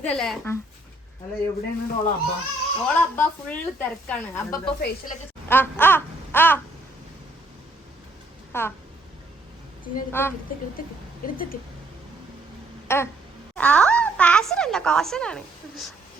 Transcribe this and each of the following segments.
ഇതല്ലേ ഓളെ അബ്ബ ഫുള്ള് തിരക്കാണ്. അബ്ബ ഇപ്പൊ ഫേഷ്യലൊക്കെ പാഷനല്ല കോഷനാണ്.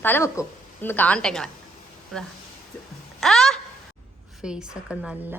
തല വെക്കും ഒന്ന് കാണട്ടെ ഇങ്ങളെ. ഫേസൊക്കെ നല്ല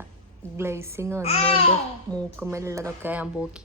ഗ്ലേസിങ് വന്നുകൊണ്ട് മൂക്കുമ്മലുള്ളതൊക്കെ ഞാൻ പോക്കി.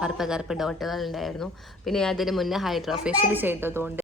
കറുപ്പ് ഡോട്ടുകൾ ഉണ്ടായിരുന്നു. പിന്നെ ഞാൻ അതിന് മുന്നേ ഹൈഡ്രാ ഫേഷ്യൽ ചെയ്തതുകൊണ്ട്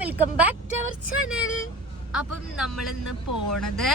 welcome back to our channel. അപ്പം നമ്മളിന്ന് പോണത്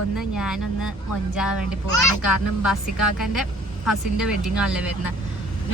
ഒന്ന് ഞാനൊന്ന് മൊഞ്ചാൻ വേണ്ടി പോവാണ്. കാരണം ബസിക്കാക്കൻ്റെ കസിൻ്റെ വെഡിങ് ആണല്ലേ വരുന്നത്.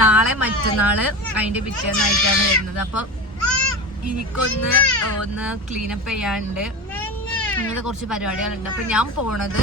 നാളെ മറ്റന്നാള് അതിൻ്റെ പിറ്റേന്നായിട്ടാണ് വരുന്നത്. അപ്പം എനിക്കൊന്ന് ക്ലീനപ്പ് ചെയ്യാനുണ്ട്. അങ്ങനത്തെ കുറച്ച് പരിപാടികളുണ്ട്. അപ്പം ഞാൻ പോണത്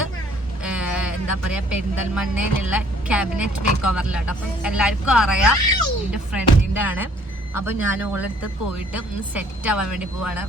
എന്താ പറയുക, പെരിന്തൽമണ്ണയിലുള്ള ക്യാബിനറ്റ് മേക്ക് ഓവറിലാണ്. അപ്പം എല്ലാവർക്കും അറിയാം, എൻ്റെ ഫ്രണ്ടിൻ്റെ ആണ്. അപ്പൊ ഞാൻ ഓളടുത്ത് പോയിട്ട് ഒന്ന് സെറ്റ് ആവാൻ വേണ്ടി പോവാണ്.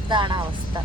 ഇതാണ് അവസ്ഥ.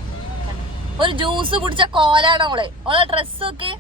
ഒരു ജ്യൂസ് കുടിച്ച കോലാണ് ഓളെ ഡ്രസ്സൊക്കെ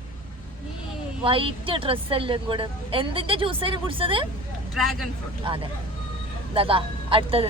വൈറ്റ് ഡ്രസ് എല്ലാം കൂടെ. എന്തിന്റെ ജ്യൂസാണ് കുടിച്ചത്? Dragon fruit. അതെ, ദാ അടുത്തത്.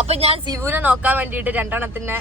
അപ്പൊ ഞാൻ സിവുനെ നോക്കാൻ വേണ്ടിട്ട് രണ്ടെണ്ണത്തിനെ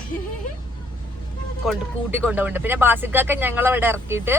കൂട്ടിക്കൊണ്ടുപോകുന്നുണ്ട്. പിന്നെ ബാസികാക്ക ഞങ്ങളവിടെ ഇറക്കിയിട്ട്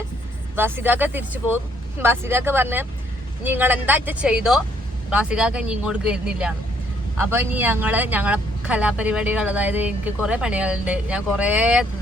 ബാസികാക്ക തിരിച്ചു പോകും. ബാസികാക്ക പറഞ്ഞ് നിങ്ങൾ എന്താ ചെയ്തോ, ബാസികാക്ക ഇനി ഇങ്ങോട്ട് വരുന്നില്ല. അപ്പൊ ഇനി ഞങ്ങളെ കലാപരിപാടികൾ, അതായത് എനിക്ക് കുറെ പണികളുണ്ട്. ഞാൻ കുറെ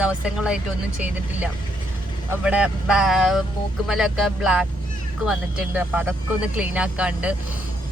ദിവസങ്ങളായിട്ട് ഒന്നും ചെയ്തിട്ടില്ല. അവിടെ മൂക്കുമലൊക്കെ ബ്ലാക്ക് വന്നിട്ടുണ്ട്. അപ്പൊ അതൊക്കെ ഒന്ന് ക്ലീൻ ആക്കാണ്ട്,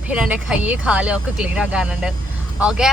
പിന്നെ എന്റെ കൈ കാലും ഒക്കെ ക്ലീൻ ആക്കാനുണ്ട്. ഓക്കെ,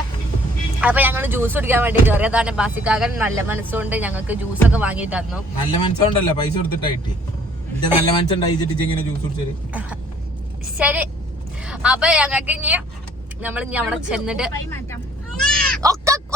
അപ്പൊ ഞങ്ങൾ ജ്യൂസ് കുടിക്കാൻ വേണ്ടി കയറിയതാണ്. ബാസിക്കാകൻ നല്ല മനസ്സുകൊണ്ട് ഞങ്ങൾക്ക് ജ്യൂസൊക്കെ വാങ്ങി തന്നു. നല്ല മനസ്സുകൊണ്ടല്ല, പൈസ കൊടുത്തിട്ടായിട്ട്. നല്ല മനസ്സുണ്ടായിട്ട് ശരി. അപ്പൊ ഞങ്ങൾക്ക് ഇനി നമ്മളിനി അവിടെ ചെന്നിട്ട്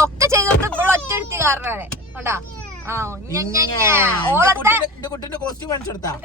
ഒക്കെ ചെയ്തോട്ട് ഇപ്പോൾ ഒറ്റെടുത്തി കാരണമാണ് കണ്ടാ.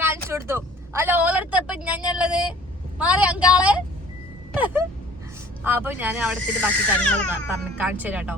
കാണിച്ചു കൊടുത്തു. അല്ല, ഓളടുത്ത് ഇപ്പൊ ഞാനുള്ളത് മാറി അങ്കാള്. അപ്പൊ ഞാൻ അവിടെ ബാക്കി കാര്യങ്ങൾ കാണിച്ചു തരാം കേട്ടോ.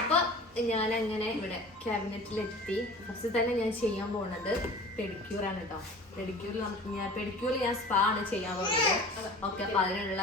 അപ്പൊ ഞാനങ്ങനെ ഇവിടെ ക്യാബിനറ്റിലെത്തി. ഫസ്റ്റ് തന്നെ ഞാൻ ചെയ്യാൻ പോകുന്നത് പെഡിക്യൂറാണ് കേട്ടോ. പെഡിക്യൂറിൽ ഞാൻ സ്പാ ആണ് ചെയ്യാൻ പോകുന്നത്. ഓക്കെ, അപ്പൊ അതിനുള്ള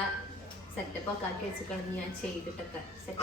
സെറ്റപ്പ് ഒക്കെ ആക്കി വെച്ചിട്ടാണ് ഞാൻ ചെയ്തിട്ടൊക്കെ സെറ്റ്.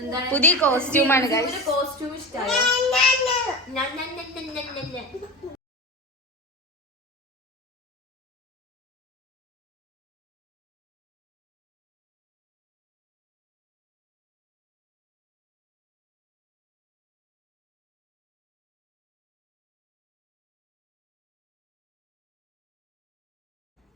എന്താണ് പുതിയ കോസ്റ്റ്യൂമാണ്. കോസ്റ്റ്യൂം ഇഷ്ടമായോ?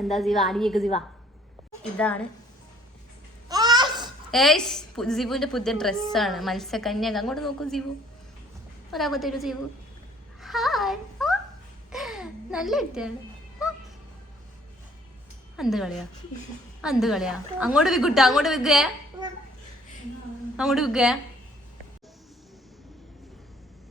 എന്താ ജീവ അടിയൊക്കെ ജീവ. ഇതാണ് ജിവുവിന്റെ പുതിയ ഡ്രസ്സാണ്. മത്സ്യകന്യക. അങ്ങോട്ട് നോക്കൂ ജിവു, ഒരാപത്തേക്ക് ജിവു. ഹായ്, നല്ല കുട്ടിയാണ്. എന്ത് കളിയാ അങ്ങോട്ട് വിൽക്കുട്ട, അങ്ങോട്ട് വിൽക്കേ.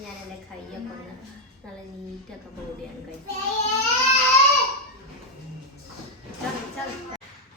ഞാൻ എൻ്റെ കൈയൊക്കെ ഒന്ന് നല്ല നീറ്റൊക്കെ ബോഡിയാണ് കൈ.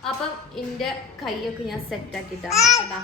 അപ്പം എൻ്റെ കൈയൊക്കെ ഞാൻ സെറ്റാക്കിയിട്ടാണ്.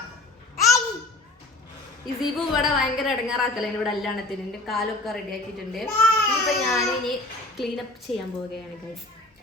ഈ സിബു ഇവിടെ ഭയങ്കര ഇടങ്ങാറാക്കലാണ് ഇവിടെ എല്ലാണത്തിന്. എൻ്റെ കാലൊക്കെ റെഡിയാക്കിയിട്ടുണ്ട്. ഇനിയിപ്പോൾ ഞാനിനി ക്ലീനപ്പ് ചെയ്യാൻ പോവുകയാണ് കൈ.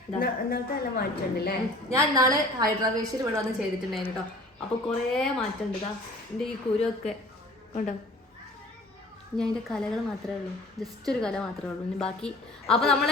ഇന്നത്തെ നല്ല മാറ്റമുണ്ടല്ലേ. ഞാൻ ഇന്നാള് ഹൈഡ്രാ ഫേഷ്യൽ ഇവിടെ വന്ന് ചെയ്തിട്ടുണ്ടായിരുന്നു കേട്ടോ. അപ്പോൾ കുറേ മാറ്റമുണ്ട്. എൻ്റെ ഈ കുരുവൊക്കെ ഉണ്ടോ. ഞാൻ അതിൻ്റെ കലകൾ മാത്രമേ ഉള്ളൂ, ജസ്റ്റ് ഒരു കല മാത്രമേ ഉള്ളൂ. ഇനി ബാക്കി അപ്പോൾ നമ്മൾ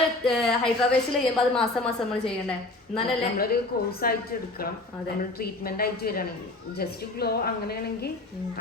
ഹൈഡ്രാ ഫേഷ്യൽ ചെയ്യുമ്പോൾ അത് മാസം നമ്മൾ ചെയ്യണ്ടേ? എന്നാലല്ലേ നമ്മളൊരു കോഴ്സ് ആയിട്ട് എടുക്കണം. അതെ, ട്രീറ്റ്മെന്റ് ആയിട്ട് വരികയാണെങ്കിൽ ജസ്റ്റ് ഗ്ലോ അങ്ങനെയാണെങ്കിൽ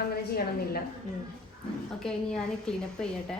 അങ്ങനെ ചെയ്യണമെന്നില്ല. ഓക്കെ, ഇനി ഞാൻ ക്ലീനപ്പ് ചെയ്യട്ടെ.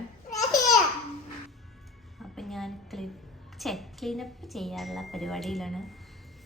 അപ്പം ഞാൻ ക്ലീനപ്പ് ചെയ്യാനുള്ള പരിപാടിയിലാണ്.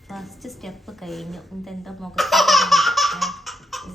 ഫസ്റ്റ് സ്റ്റെപ്പ് കഴിഞ്ഞു. ഇതെന്തോ മുഖത്ത്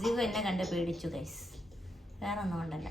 ജിവ എന്നെ കണ്ട് പേടിച്ചു ഗൈസ്, വേറെ ഒന്നും കൊണ്ടല്ല.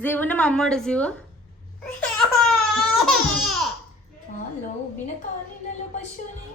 ജീവുന്റെ മമ്മോട് ജീവു ഹലോ പിന്നെ കാണില്ലല്ലോ പശുവിനെ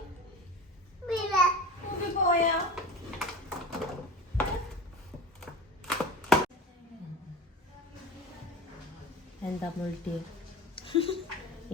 പോയാ എന്താ മുൾട്ടിയെ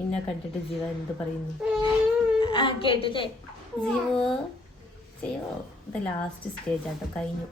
ഇന്നെ കണ്ടിട്ട് ജീവ എന്ത് പറയുന്നു കേട്ടില്ലേ ജീവോ ജീവോ ഇത് ലാസ്റ്റ് സ്റ്റേജ് ആട്ടോ കഴിഞ്ഞു.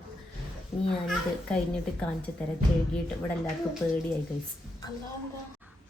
ഇനി ഞാനിത് കഴിഞ്ഞിട്ട് കാണിച്ചു തരാം. കഴുകിയിട്ട് ഇവിടെ എല്ലാവർക്കും പേടിയായി ഗൈസ്.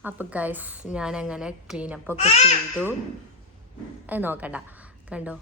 അപ്പോൾ ഗൈസ് ഞാനങ്ങനെ ക്ലീനപ്പ് ഒക്കെ ചെയ്തു. അത് നോക്കണ്ട കണ്ടോ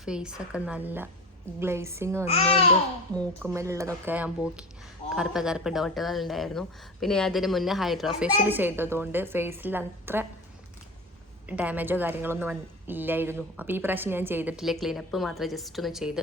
ഫേസൊക്കെ നല്ല ഗ്ലേസിങ് വന്നുകൊണ്ട് മൂക്കുമ്മലുള്ളതൊക്കെ ഞാൻ പോക്കി. കറുപ്പ് ഡോട്ടുകൾ ഉണ്ടായിരുന്നു. പിന്നെ ഞാൻ അതിന് മുന്നേ ഹൈഡ്രാ ഫേഷ്യൽ ചെയ്തതുകൊണ്ട് ഫേസിൽ അത്ര ഡാമേജോ കാര്യങ്ങളൊന്നും ഇല്ലായിരുന്നു. അപ്പോൾ ഈ പ്രാവശ്യം ഞാൻ ചെയ്തിട്ടില്ല, ക്ലീനപ്പ് മാത്രം ജസ്റ്റ് ഒന്ന് ചെയ്ത്.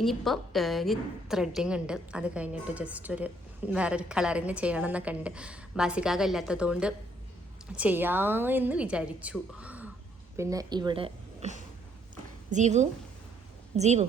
ഇനിയിപ്പം ഇനി ത്രെഡിങ് ഉണ്ട്, അത് കഴിഞ്ഞിട്ട് ജസ്റ്റ് ഒരു വേറൊരു കളറിന് ചെയ്യണം എന്നൊക്കെ ഉണ്ട്. ബാസിക്കാക ഇല്ലാത്തതുകൊണ്ട് ചെയ്യാമെന്ന് വിചാരിച്ചു. പിന്നെ ഇവിടെ ജീവു ജീവു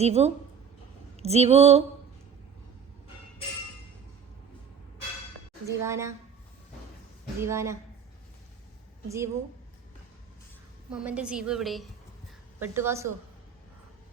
ജീവു ജീവു ജീവാന ജീവാന ജീവു മമ്മൻ്റെ ജീവു എവിടെ? വെട്ടുവാസു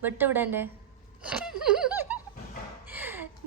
വെട്ടെവിടെ എൻ്റെ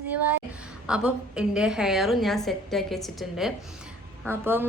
ജീവാന. അപ്പം എൻ്റെ ഹെയറും ഞാൻ സെറ്റാക്കി വെച്ചിട്ടുണ്ട്. അപ്പം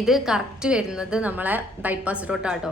ഇത് കറക്റ്റ് വരുന്നത് നമ്മളെ ബൈപ്പാസ് റോഡാട്ടോ.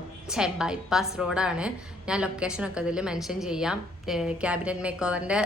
ബൈപ്പാസ് റോഡാണ്. ഞാൻ ലൊക്കേഷനൊക്കെ ഇതിൽ മെൻഷൻ ചെയ്യാം. ക്യാബിനറ്റ് മേക്ക് ഓവറിൻ്റെ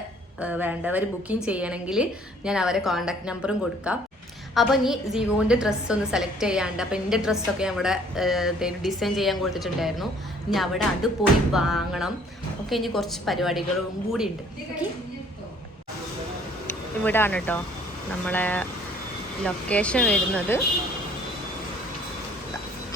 വേണ്ടവർ ബുക്കിംഗ് ചെയ്യണമെങ്കിൽ ഞാൻ അവരെ കോൺടാക്ട് നമ്പറും കൊടുക്കാം. അപ്പോൾ ഇനി ജീവോൻ്റെ ഡ്രസ്സൊന്ന് സെലക്ട് ചെയ്യാണ്ട്, അപ്പോൾ എൻ്റെ ഡ്രസ്സൊക്കെ അവിടെ ഡിസൈൻ ചെയ്യാൻ കൊടുത്തിട്ടുണ്ടായിരുന്നു. ഇനി അവിടെ അത് പോയി വാങ്ങണം. ഓക്കെ, ഇനി കുറച്ച് പരിപാടികളും കൂടി ഉണ്ട്. ഇവിടാണ് കേട്ടോ നമ്മളെ ലൊക്കേഷൻ വരുന്നത്.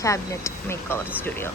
Cabinet make over studio.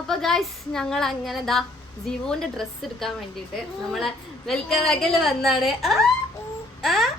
അപ്പോൾ ഗൈസ് ഞങ്ങൾ അങ്ങനെ ദാ ജീവോൻ്റെ ഡ്രസ്സ് എടുക്കാൻ വേണ്ടിയിട്ട് നമ്മളെ വെൽക്കം ബാഗിൽ വന്നാണ്.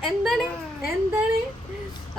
എന്താണ് എന്താണ്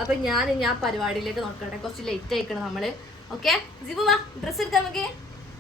അപ്പൊ ഞാൻ പരിപാടിയിലേക്ക് നോക്കട്ടെ. കുറച്ച് ലേറ്റ് ആയിക്കണം നമ്മള്. ഓക്കെ ജിബു വാ ഡ്രസ്സ് എടുക്കാൻ നമുക്ക്.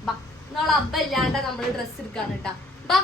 ബാ നാളെ അബ്ബ ഇല്ലാണ്ട നമ്മള് ഡ്രസ്സ് എടുക്കാൻ കേട്ടാ. ബാ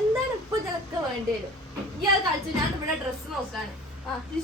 എന്താണ് ഇപ്പൊ ഞങ്ങൾക്ക് വേണ്ടി വരും. ഈ അത് കളിച്ചു ഞാൻ ഇവിടെ ഡ്രസ്സ് നോക്കാണ്. പുതിയ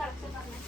കളക്ഷൻ പറഞ്ഞേ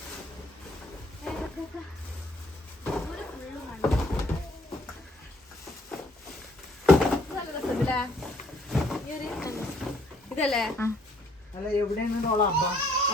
ഇതല്ലേ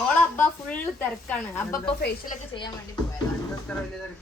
ഓളെ അബ്ബ ഫുള്ള് തിരക്കാണ്. അബ്ബ ഇപ്പൊ ഫേഷ്യലൊക്കെ ചെയ്യാൻ വേണ്ടി പോയതാണ്.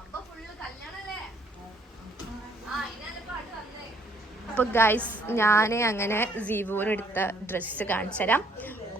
അബ്ബ ഫുള്ള് കല്യാണല്ലേ. അപ്പൊ ഗൈസ് ഞാൻ അങ്ങനെ ജീവൂരെടുത്ത ഡ്രസ്സ് കാണിച്ചു തരാം.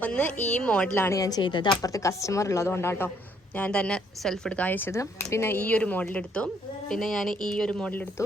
ഒന്ന് ഈ മോഡലാണ് ഞാൻ ചെയ്തത്. അപ്പുറത്ത് കസ്റ്റമർ ഉള്ളതുകൊണ്ടാട്ടോ ഞാൻ തന്നെ സെൽഫ് എടുക്കാൻ അയച്ചത്. പിന്നെ ഈ ഒരു മോഡലെടുത്തു. പിന്നെ ഞാൻ ഈ ഒരു മോഡലെടുത്തു,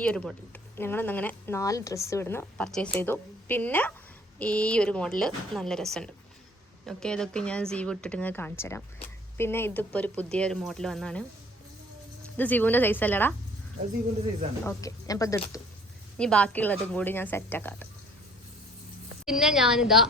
ഈ ഒരു മോഡലെടുത്തു. ഞങ്ങളങ്ങനെ 4 ഡ്രസ്സ് ഇവിടുന്ന് പർച്ചേസ് ചെയ്തു. പിന്നെ ഈ ഒരു മോഡൽ നല്ല രസമുണ്ട്. ഓക്കെ, ഇതൊക്കെ ഞാൻ ജീവു ഇട്ടിട്ട് ഇങ്ങനെ കാണിച്ചു തരാം. പിന്നെ ഇതിപ്പോൾ ഒരു പുതിയൊരു മോഡൽ വന്നാണ്. ഇത് ജീവുവിൻ്റെ സൈസ് അല്ലടാ? ഓക്കെ, ഞാൻ ഇപ്പോൾ ഇതെടുത്തു. ഇനി ബാക്കിയുള്ളതും കൂടി ഞാൻ സെറ്റാക്കാതെ. പിന്നെ ഞാനിതാ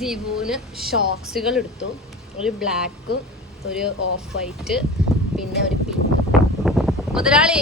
ജീവുവിന് ഷോക്സുകൾ എടുത്തു. ഒരു ബ്ലാക്ക്, ഒരു ഓഫ് വൈറ്റ്, പിന്നെ ഒരു പിങ്ക്. മുതലാളി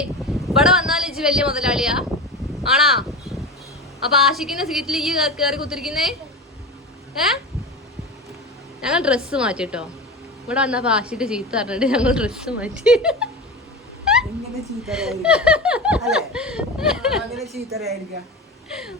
ഇവിടെ വന്നാൽ ഇജ്ജ് വലിയ മുതലാളിയാ ആണാ? അപ്പൊ ആഷിക്കിന്റെ സീറ്റിൽ ഈ കയറി കുത്തിരിക്കുന്നേ? ഞങ്ങൾ ഡ്രസ്സ് മാറ്റിട്ടോ. ഇവിടെ വന്നപ്പോ ആഷിക്ക് ചീത്ത പറഞ്ഞിട്ട് ഞങ്ങൾ ഡ്രസ്സ് മാറ്റി.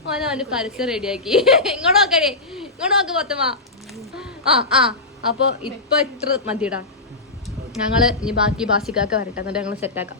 ഓനെ പരസ്യം റെഡിയാക്കി. ഇങ്ങോട്ട് നോക്കടേ, ഇങ്ങോട്ട് നോക്ക് പത്തമ്മ. അപ്പൊ ഇപ്പൊ ഇത്ര മതിയിടാ. ഞങ്ങള് ഇനി ബാക്കി ബാസിക്കാക്ക വരട്ടെ, എന്നിട്ട് ഞങ്ങള് സെറ്റാക്കാം.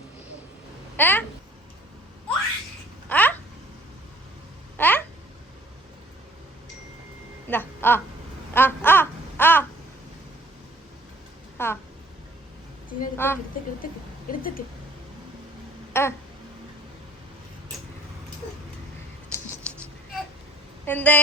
എന്തേ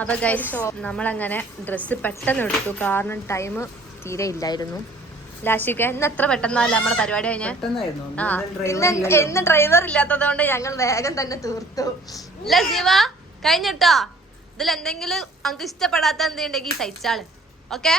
അപ്പൊ ഗൈസ് നമ്മളങ്ങനെ ഡ്രസ്സ് പെട്ടെന്ന് എടുത്തു. കാരണം ടൈം തീരെ ഇല്ലായിരുന്നു. ലാഷിക്ക ഇന്ന് എത്ര പെട്ടെന്നല്ല നമ്മളെ പരിപാടി കഴിഞ്ഞ. ഇന്ന് ഡ്രൈവർ ഇല്ലാത്തത് കൊണ്ട് ഞങ്ങൾ വേഗം തന്നെ തീർത്തു. ഇല്ല ജീവ കഴിഞ്ഞിട്ടോ. ഇതിൽ എന്തെങ്കിലും നമുക്ക് ഇഷ്ടപ്പെടാത്ത എന്തുണ്ടെങ്കിൽ സഹിച്ചാള്. ഓക്കെ,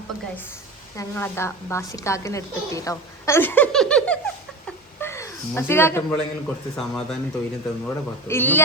അപ്പൊ ഗൈസ് ഞങ്ങളതാ ബാസിക്കാക്കിന് എടുത്തെത്തിട്ടോ. കുറച്ച് സമാധാനം തൊഴിലും തന്നൂടെ. ഇല്ല,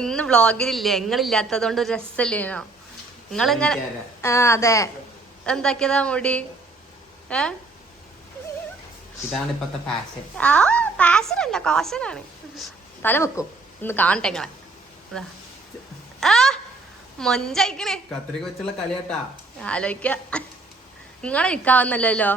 ഇന്ന് വ്ളോഗിലില്ല, നിങ്ങളില്ലാത്തതുകൊണ്ട് ഒരു രസമില്ലേനോ. നിങ്ങളിങ്ങനെ അതെ എന്താക്കിയതാ മുടി? ഇതാണ് ഇപ്പത്തെ പാഷൻ. പാഷനല്ല കോഷനാണ്. തല വെക്കും ഒന്ന് കാണട്ടെ നിങ്ങളെ. മൊഞ്ചയക്കണേ കത്രിക വെച്ചുള്ള കളിയാട്ടാ. ആലോചിക്ക നിങ്ങളെ നിക്കാവുന്നല്ലോ.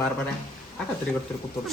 ബാർബറ ആ കത്രിക കൊടുത്തൊരു കുത്തോളം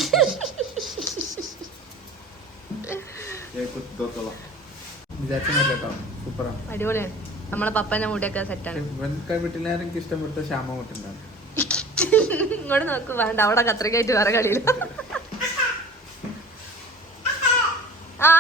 സൂപ്പറാണ്, അടിപൊളിയാണ്. നമ്മളെ പപ്പന്റെ മുടിയൊക്കെ സെറ്റാണ്. വീട്ടിലാരും ഇഷ്ടപ്പെടുത്ത ശ്യാമ മുട്ടുണ്ടാണ്. ഇങ്ങോട്ട് നോക്കും വേണ്ട, അവിടെ കത്രികയായിട്ട് വേറെ കളിയില്ല. ആ